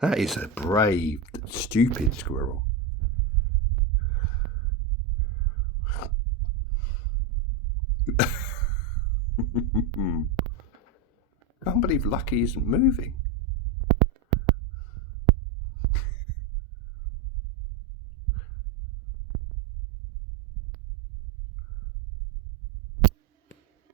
That is a brave, stupid squirrel. Can't believe Lucky isn't moving.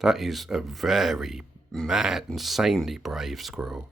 That is a very mad, insanely brave squirrel.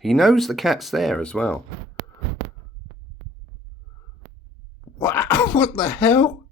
He knows the cat's there as well. Wow, what the hell?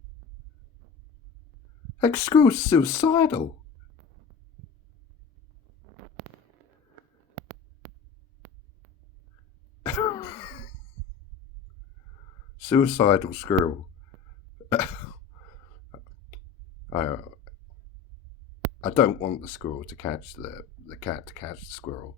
That squirrel's suicidal. Suicidal squirrel. I don't want the squirrel to catch the cat to catch the squirrel.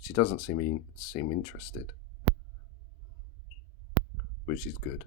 She doesn't seem interested, which is good.